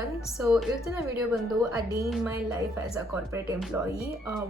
One. So ಇವತ್ತಿನ video ಬಂದು a day in my life as a corporate employee,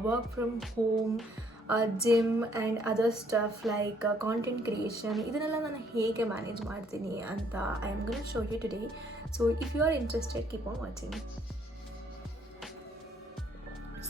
work from home, gym and other stuff like content creation, ಇದನ್ನೆಲ್ಲ ನಾನು ಹೇಗೆ manage ಮಾಡ್ತೀನಿ ಅಂತ I am gonna show you today. So if you are interested keep on watching.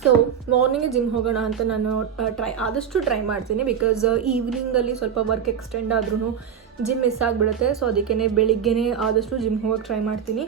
So morning gym ಹೋಗೋಣ ಅಂತ ನಾನು ಆದಷ್ಟು try ಮಾಡ್ತೀನಿ, ಬಿಕಾಸ್ ಈವ್ನಿಂಗಲ್ಲಿ ಸ್ವಲ್ಪ ವರ್ಕ್ ಎಕ್ಸ್ಟೆಂಡ್ ಆದ್ರೂ ಜಿಮ್ ಮಿಸ್ ಆಗಿಬಿಡುತ್ತೆ. ಸೊ ಅದಕ್ಕೇ ಬೆಳಿಗ್ಗೆನೇ ಆದಷ್ಟು ಜಿಮ್ ಹೋಗೋಕ್ಕೆ ಟ್ರೈ ಮಾಡ್ತೀನಿ.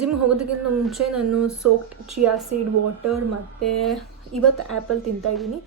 ಜಿಮ್ ಹೋಗೋದಕ್ಕಿಂತ ಮುಂಚೆ ನಾನು ಸೋಕ್ಡ್ ಚಿಯಾ ಸೀಡ್ ವಾಟರ್ ಮತ್ತು ಇವತ್ತು ಆ್ಯಪಲ್ ತಿಂತಾಯಿದ್ದೀನಿ.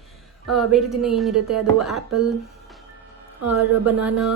ಬೇರೆ ದಿನ ಏನಿರುತ್ತೆ ಅದು ಆ್ಯಪಲ್ ಆರ್ ಬನಾನಾ,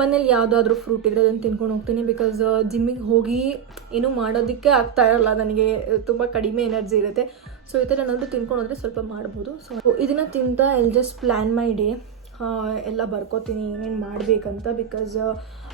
ಮನೇಲಿ ಯಾವುದಾದ್ರೂ ಫ್ರೂಟ್ ಇದ್ರೆ ಅದನ್ನು ತಿನ್ಕೊಂಡು ಹೋಗ್ತೀನಿ. ಬಿಕಾಸ್ ಜಿಮ್ಮಿಗೆ ಹೋಗಿ ಏನೂ ಮಾಡೋದಕ್ಕೆ ಆಗ್ತಾ ಇರಲ್ಲ, ನನಗೆ ತುಂಬ ಕಡಿಮೆ ಎನರ್ಜಿ ಇರುತ್ತೆ. ಸೊ ಈ ಥರ ಏನಾದರೂ ತಿನ್ಕೊಂಡು ಹೋದರೆ ಸ್ವಲ್ಪ ಮಾಡ್ಬೋದು. ಸೊ ಇದನ್ನು ತಿಂತ I'll just plan my day, ಎಲ್ಲ ಬರ್ಕೋತೀನಿ ಏನೇನು ಮಾಡಬೇಕಂತ. ಬಿಕಾಸ್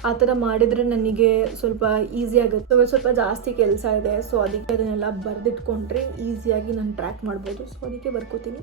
ಆ ಥರ ಮಾಡಿದರೆ ನನಗೆ ಸ್ವಲ್ಪ ಈಸಿ ಆಗುತ್ತೆ. ಸ್ವಲ್ಪ ಜಾಸ್ತಿ ಕೆಲಸ ಇದೆ, ಸೊ ಅದಕ್ಕೆ ಅದನ್ನೆಲ್ಲ ಬರೆದಿಟ್ಕೊಂಡ್ರೆ ಈಸಿಯಾಗಿ ನಾನು ಟ್ರ್ಯಾಕ್ ಮಾಡ್ಬೋದು. ಸೊ ಅದಕ್ಕೆ ಬರ್ಕೋತೀನಿ.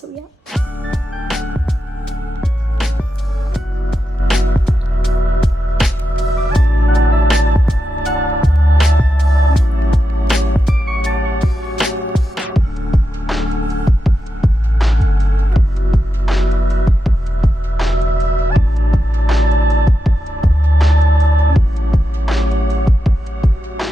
ಸೊ ಯಾ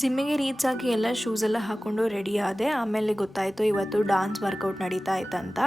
ಜಿಮ್ಮಿಗೆ ರೀಚ್ ಆಗಿ ಎಲ್ಲ ಶೂಸ್ ಎಲ್ಲ ಹಾಕ್ಕೊಂಡು ರೆಡಿ ಆದೆ. ಆಮೇಲೆ ಗೊತ್ತಾಯಿತು ಇವತ್ತು ಡಾನ್ಸ್ ವರ್ಕೌಟ್ ನಡೀತಾ ಇತ್ತಂತ.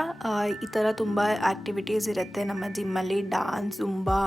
ಈ ಥರ ತುಂಬ ಆ್ಯಕ್ಟಿವಿಟೀಸ್ ಇರುತ್ತೆ ನಮ್ಮ ಜಿಮ್ಮಲ್ಲಿ, ಡಾನ್ಸ್, ಜುಂಬಾ,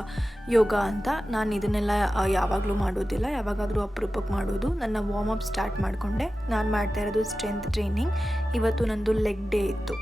ಯೋಗ ಅಂತ. ನಾನು ಇದನ್ನೆಲ್ಲ ಯಾವಾಗಲೂ ಮಾಡೋದಿಲ್ಲ, ಯಾವಾಗಾದರೂ ಅಪರೂಪಕ್ಕೆ ಮಾಡೋದು. ನನ್ನ ವಾರ್ಮ್ ಅಪ್ ಸ್ಟಾರ್ಟ್ ಮಾಡಿಕೊಂಡೆ. ನಾನು ಮಾಡ್ತಾ ಇರೋದು ಸ್ಟ್ರೆಂತ್ ಟ್ರೈನಿಂಗ್. ಇವತ್ತು ನಂದು ಲೆಗ್ ಡೇ ಇತ್ತು.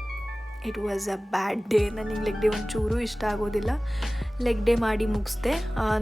It was a bad day. ನನಗೆ ಲೆಗ್ ಡೇ ಒಂಚೂರು ಇಷ್ಟ ಆಗೋದಿಲ್ಲ. ಲೆಗ್ ಡೇ ಮಾಡಿ ಮುಗಿಸ್ದೆ.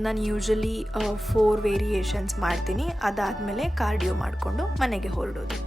ನಾನು ಯೂಶ್ವಲಿ 4 ವೇರಿಯೇಷನ್ಸ್ ಮಾಡ್ತೀನಿ. ಅದಾದಮೇಲೆ ಕಾರ್ಡಿಯೋ ಮಾಡಿಕೊಂಡು ಮನೆಗೆ ಹೊರಡೋದು.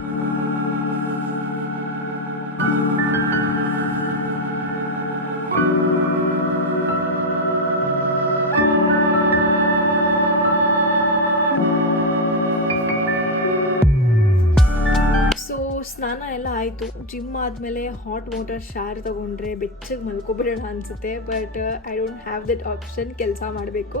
ಸ್ನಾನ ಎಲ್ಲ ಆಯಿತು. ಜಿಮ್ ಆದಮೇಲೆ ಹಾಟ್ ವಾಟರ್ ಶವರ್ ತೊಗೊಂಡ್ರೆ ಬೆಚ್ಚಗೆ ಮಲ್ಕೊಬಿಡೋಣ ಅನಿಸುತ್ತೆ. But I don't have that option, ಕೆಲಸ ಮಾಡಬೇಕು.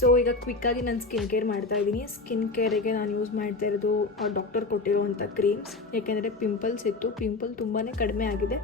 ಸೊ ಈಗ ಕ್ವಿಕ್ಕಾಗಿ ನಾನು ಸ್ಕಿನ್ ಕೇರ್ ಮಾಡ್ತಾಯಿದ್ದೀನಿ. ಸ್ಕಿನ್ ಕೇರಿಗೆ ನಾನು ಯೂಸ್ ಮಾಡ್ತಾ ಇರೋದು ಡಾಕ್ಟರ್ ಕೊಟ್ಟಿರೋವಂಥ ಕ್ರೀಮ್ಸ್. ಯಾಕೆಂದರೆ ಪಿಂಪಲ್ಸ್ ಇತ್ತು, ಪಿಂಪಲ್ ತುಂಬಾ ಕಡಿಮೆ ಆಗಿದೆ.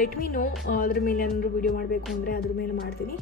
ಲೆಟ್ ಮಿ ನೋ ಅದ್ರ ಮೇಲೆ ಏನಾದರೂ ವೀಡಿಯೋ ಮಾಡಬೇಕು ಅಂದರೆ ಅದ್ರ ಮೇಲೆ ಮಾಡ್ತೀನಿ.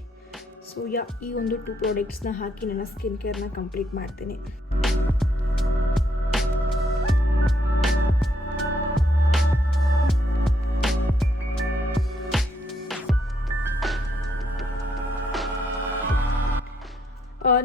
ಸೊ ಈ ಒಂದು 2 ಪ್ರಾಡಕ್ಟ್ಸ್ನ ಹಾಕಿ ನನ್ನ ಸ್ಕಿನ್ ಕೇರ್ನ ಕಂಪ್ಲೀಟ್ ಮಾಡ್ತೀನಿ.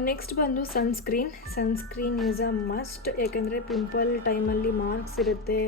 ನೆಕ್ಸ್ಟ್ ಬಂದು ಸನ್ಸ್ಕ್ರೀನ್ ಈಸ್ ಅ ಮಸ್ಟ್. ಯಾಕೆಂದರೆ ಪಿಂಪಲ್ ಟೈಮಲ್ಲಿ ಮಾರ್ಕ್ಸ್ ಇರುತ್ತೆ.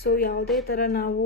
ಸೊ ಯಾವುದೇ ಥರ ನಾವು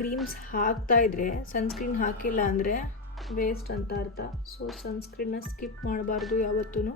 ಕ್ರೀಮ್ಸ್ ಹಾಕ್ತಾಯಿದ್ರೆ ಸನ್ಸ್ಕ್ರೀನ್ ಹಾಕಿಲ್ಲ ಅಂದರೆ ವೇಸ್ಟ್ ಅಂತ ಅರ್ಥ. ಸೊ ಸನ್ಸ್ಕ್ರೀನ್ನ ಸ್ಕಿಪ್ ಮಾಡಬಾರ್ದು ಯಾವತ್ತೂ.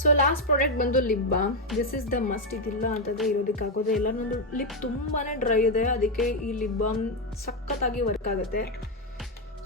ಸೊ ಲಾಸ್ಟ್ ಪ್ರಾಡಕ್ಟ್ ಬಂದು lip balm. This is the must. ಇದಿಲ್ಲ ಅಂತಂದರೆ ಇರೋದಕ್ಕಾಗೋದೇ ಇಲ್ಲ. ನಂದು ಲಿಪ್ ತುಂಬಾ ಡ್ರೈ ಇದೆ, ಅದಕ್ಕೆ ಈ ಲಿಪ್ ಬಾಮ್ ಸಖತ್ತಾಗಿ ವರ್ಕ್ ಆಗುತ್ತೆ.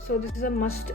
So this is a must.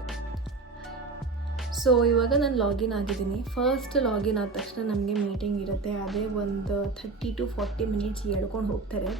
So ಇವಾಗ ನಾನು ಲಾಗಿನ್ ಆಗಿದ್ದೀನಿ. ಫಸ್ಟ್ ಲಾಗಿನ್ ಆದ ತಕ್ಷಣ ನಮಗೆ ಮೀಟಿಂಗ್ ಇರುತ್ತೆ. ಅದೇ ಒಂದು 30 to 40 ಮಿನಿಟ್ಸ್ ಹೇಳ್ಕೊಂಡು ಹೋಗ್ತಾರೆ.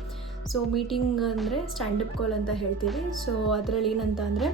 ಸೊ ಮೀಟಿಂಗ್ ಅಂದರೆ ಸ್ಟ್ಯಾಂಡಪ್ ಕಾಲ್ ಅಂತ ಹೇಳ್ತೀವಿ. ಸೊ ಅದರಲ್ಲಿ ಏನಂತ ಅಂದರೆ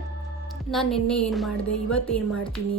ನಾನು ನಿನ್ನೆ ಏನು ಮಾಡಿದೆ, ಇವತ್ತೇನು ಮಾಡ್ತೀನಿ,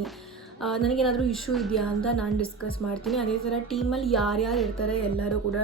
ನನಗೇನಾದರೂ ಇಶ್ಯೂ ಇದೆಯಾ ಅಂತ ನಾನು ಡಿಸ್ಕಸ್ ಮಾಡ್ತೀನಿ. ಅದೇ ಥರ ಟೀಮಲ್ಲಿ ಯಾರ್ಯಾರು ಇರ್ತಾರೆ ಎಲ್ಲರೂ ಕೂಡ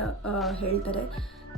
ಹೇಳ್ತಾರೆ.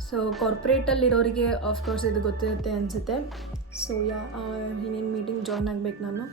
ಸೊ ಕಾರ್ಪೊರೇಟಲ್ಲಿರೋರಿಗೆ ಆಫ್ಕೋರ್ಸ್ ಇದು ಗೊತ್ತಿರುತ್ತೆ ಅನಿಸುತ್ತೆ. ಸೊ ಇನ್ನೇನು ಮೀಟಿಂಗ್ ಜಾಯ್ನ್ ಆಗಬೇಕು ನಾನು.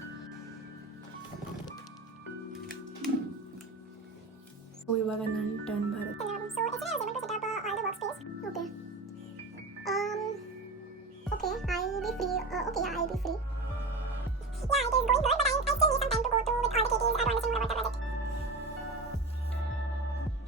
ಸೊ ಇವಾಗ ನನ್ನ ಟರ್ನ್ ಬರುತ್ತೆ.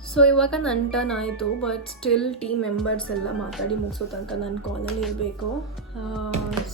ಸೊ ಇವಾಗ ನನ್ನ ಟರ್ನ್ ಆಯಿತು, ಬಟ್ ಸ್ಟಿಲ್ ಟೀಮ್ ಮೆಂಬರ್ಸ್ ಎಲ್ಲ ಮಾತಾಡಿ ಮುಗಿಸೋ ತನಕ ನಾನು ಕಾಲಲ್ಲಿ ಇರಬೇಕು.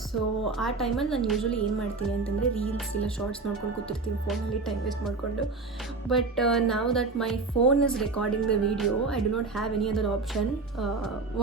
ಸೊ ಆ ಟೈಮಲ್ಲಿ ನಾನು ಯೂಶ್ವಲಿ ಏನು ಮಾಡ್ತೀನಿ ಅಂತಂದರೆ ರೀಲ್ಸ್ ಇಲ್ಲ ಶಾರ್ಟ್ಸ್ ನೋಡ್ಕೊಂಡು ಕೂತಿರ್ತೀನಿ ಫೋನಲ್ಲಿ ಟೈಮ್ ವೇಸ್ಟ್ ಮಾಡಿಕೊಂಡು. But now that my phone is recording the video, I do not have any other option,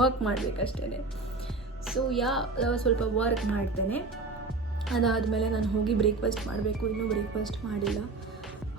work ಮಾಡಬೇಕಷ್ಟೇ. ಸೊ ಸ್ವಲ್ಪ ವರ್ಕ್ ಮಾಡ್ತೇನೆ. ಅದಾದಮೇಲೆ ನಾನು ಹೋಗಿ ಬ್ರೇಕ್ಫಾಸ್ಟ್ ಮಾಡಬೇಕು. ಇನ್ನೂ ಬ್ರೇಕ್ಫಾಸ್ಟ್ ಮಾಡಿಲ್ಲ,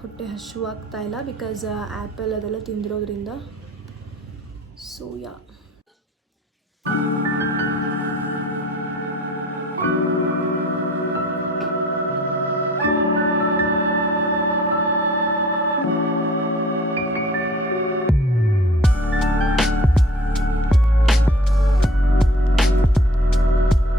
ಹೊಟ್ಟೆ ಹಸಿವಾಗ್ತಾ ಇಲ್ಲ ಬಿಕಾಸ್ ಆ್ಯಪಲ್ ಅದೆಲ್ಲ ತಿಂದಿರೋದ್ರಿಂದ. ಸೊ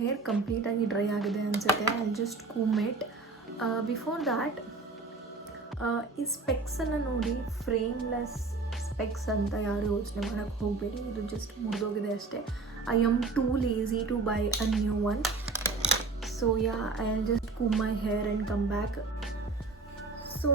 ಹೇರ್ ಕಂಪ್ಲೀಟಾಗಿ ಡ್ರೈ ಆಗಿದೆ ಅನಿಸುತ್ತೆ. I just ಕೂಮ್ it. Before that ಈ ಸ್ಪೆಕ್ಸನ್ನು ನೋಡಿ, ಫ್ರೇಮ್ಲೆಸ್ ಸ್ಪೆಕ್ಸ್ ಅಂತ ಯಾರು ಯೋಚನೆ ಮಾಡೋಕ್ಕೆ ಹೋಗಬೇಡಿ, ಇದು ಜಸ್ಟ್ ಮುರಿದೋಗಿದೆ ಅಷ್ಟೇ. I am too lazy to buy a new one. So I will just comb my hair and come back. So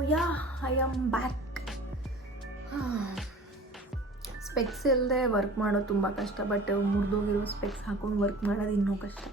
I am back. Specs ಇಲ್ಲದೆ ವರ್ಕ್ ಮಾಡೋದು ತುಂಬ ಕಷ್ಟ, ಬಟ್ ಮುರಿದೋಗಿರೋ ಸ್ಪೆಕ್ಸ್ ಹಾಕೊಂಡು ವರ್ಕ್ ಮಾಡೋದು ಇನ್ನೂ ಕಷ್ಟ.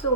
ಸೊ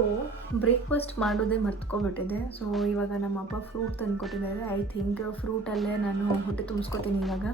ಬ್ರೇಕ್ಫಾಸ್ಟ್ ಮಾಡೋದೇ ಮರ್ತ್ಕೊಬಿಟ್ಟಿದೆ. ಸೊ ಇವಾಗ ನಮ್ಮಪ್ಪ ಫ್ರೂಟ್ ತಂದುಕೊಟ್ಟಿದ್ದಾರೆ. ಐ ಥಿಂಕ್ ಫ್ರೂಟಲ್ಲೇ ನಾನು ಹೊಟ್ಟೆ ತುಂಬಿಸ್ಕೊತೀನಿ ಇವಾಗ.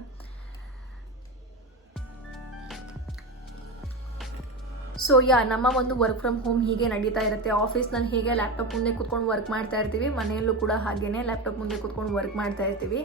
ಸೊ ನಮ್ಮ ಒಂದು ವರ್ಕ್ ಫ್ರಮ್ ಹೋಮ್ ಹೀಗೆ ನಡೀತಾ ಇರುತ್ತೆ. ಆಫೀಸ್ನಲ್ಲಿ ಹೇಗೆ ಲ್ಯಾಪ್ಟಾಪ್ ಮುಂದೆ ಕೂತ್ಕೊಂಡು ವರ್ಕ್ ಮಾಡ್ತಾ ಇರ್ತೀವಿ, ಮನೆಯಲ್ಲೂ ಕೂಡ ಹಾಗೇ ಲ್ಯಾಪ್ಟಾಪ್ ಮುಂದೆ ಕೂತ್ಕೊಂಡು ವರ್ಕ್ ಮಾಡ್ತಾ ಇರ್ತೀವಿ.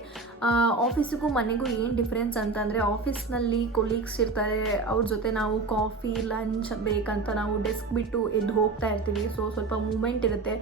ಆಫೀಸಿಗೂ ಮನೆಗೂ ಏನು ಡಿಫ್ರೆನ್ಸ್ ಅಂತಂದರೆ, ಆಫೀಸ್ನಲ್ಲಿ ಕೊಲೀಗ್ಸ್ ಇರ್ತಾರೆ, ಅವ್ರ ಜೊತೆ ನಾವು ಕಾಫಿ ಲಂಚ್ ಬೇಕಂತ ನಾವು ಡೆಸ್ಕ್ ಬಿಟ್ಟು ಎದ್ದು ಹೋಗ್ತಾ ಇರ್ತೀವಿ. ಸೊ ಸ್ವಲ್ಪ ಮೂಮೆಂಟ್ ಇರುತ್ತೆ.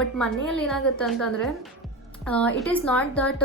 ಬಟ್ ಮನೆಯಲ್ಲಿ ಏನಾಗುತ್ತೆ ಅಂತಂದರೆ, it is not that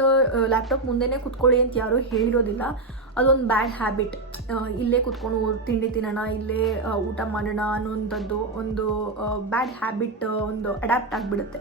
laptop ಮುಂದೆನೇ ಕೂತ್ಕೊಳ್ಳಿ ಅಂತ ಯಾರೂ ಹೇಳಿರೋದಿಲ್ಲ. ಅದೊಂದು ಬ್ಯಾಡ್ ಹ್ಯಾಬಿಟ್. ಇಲ್ಲೇ ಕೂತ್ಕೊಂಡು ತಿಂಡಿ ತಿನ್ನೋಣ, ಇಲ್ಲೇ ಊಟ ಮಾಡೋಣ ಅನ್ನೋಂಥದ್ದು ಒಂದು ಬ್ಯಾಡ್ ಹ್ಯಾಬಿಟ್ ಒಂದು ಅಡ್ಯಾಪ್ಟ್ ಆಗಿಬಿಡುತ್ತೆ.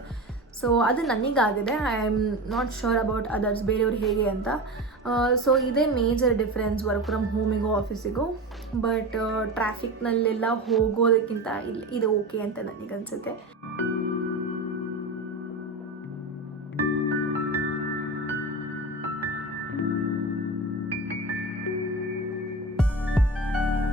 ಸೊ ಅದು ನನಗಾಗಿದೆ. I am not sure about others, ಬೇರೆಯವ್ರು ಹೇಗೆ ಅಂತ. ಸೊ ಇದೇ ಮೇಜರ್ ಡಿಫ್ರೆನ್ಸ್ ವರ್ಕ್ ಫ್ರಮ್ ಹೋಮಿಗೂ ಆಫೀಸಿಗೂ. ಬಟ್ ಟ್ರಾಫಿಕ್ನಲ್ಲೆಲ್ಲ ಹೋಗೋದಕ್ಕಿಂತ ಇದು ಓಕೆ ಅಂತ ನನಗನ್ಸುತ್ತೆ.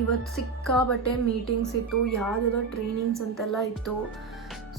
ಇವತ್ತು ಸಿಕ್ಕಾಬಟ್ಟೆ ಮೀಟಿಂಗ್ಸ್ ಇತ್ತು, ಯಾವುದೋ ಟ್ರೈನಿಂಗ್ಸ್ ಅಂತೆಲ್ಲ ಇತ್ತು.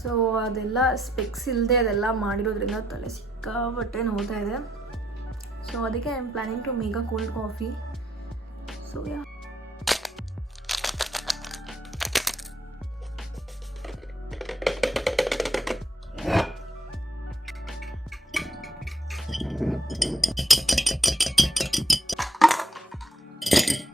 ಸೊ ಅದೆಲ್ಲ ಸ್ಪೆಕ್ಸ್ ಇಲ್ಲದೆ ಅದೆಲ್ಲ ಮಾಡಿರೋದ್ರಿಂದ ತಲೆ ಸಿಕ್ಕಾಬಟ್ಟೆ ನೋವ್ತಾ ಇದೆ. ಸೊ ಅದಕ್ಕೆ I am planning to make a cold coffee. So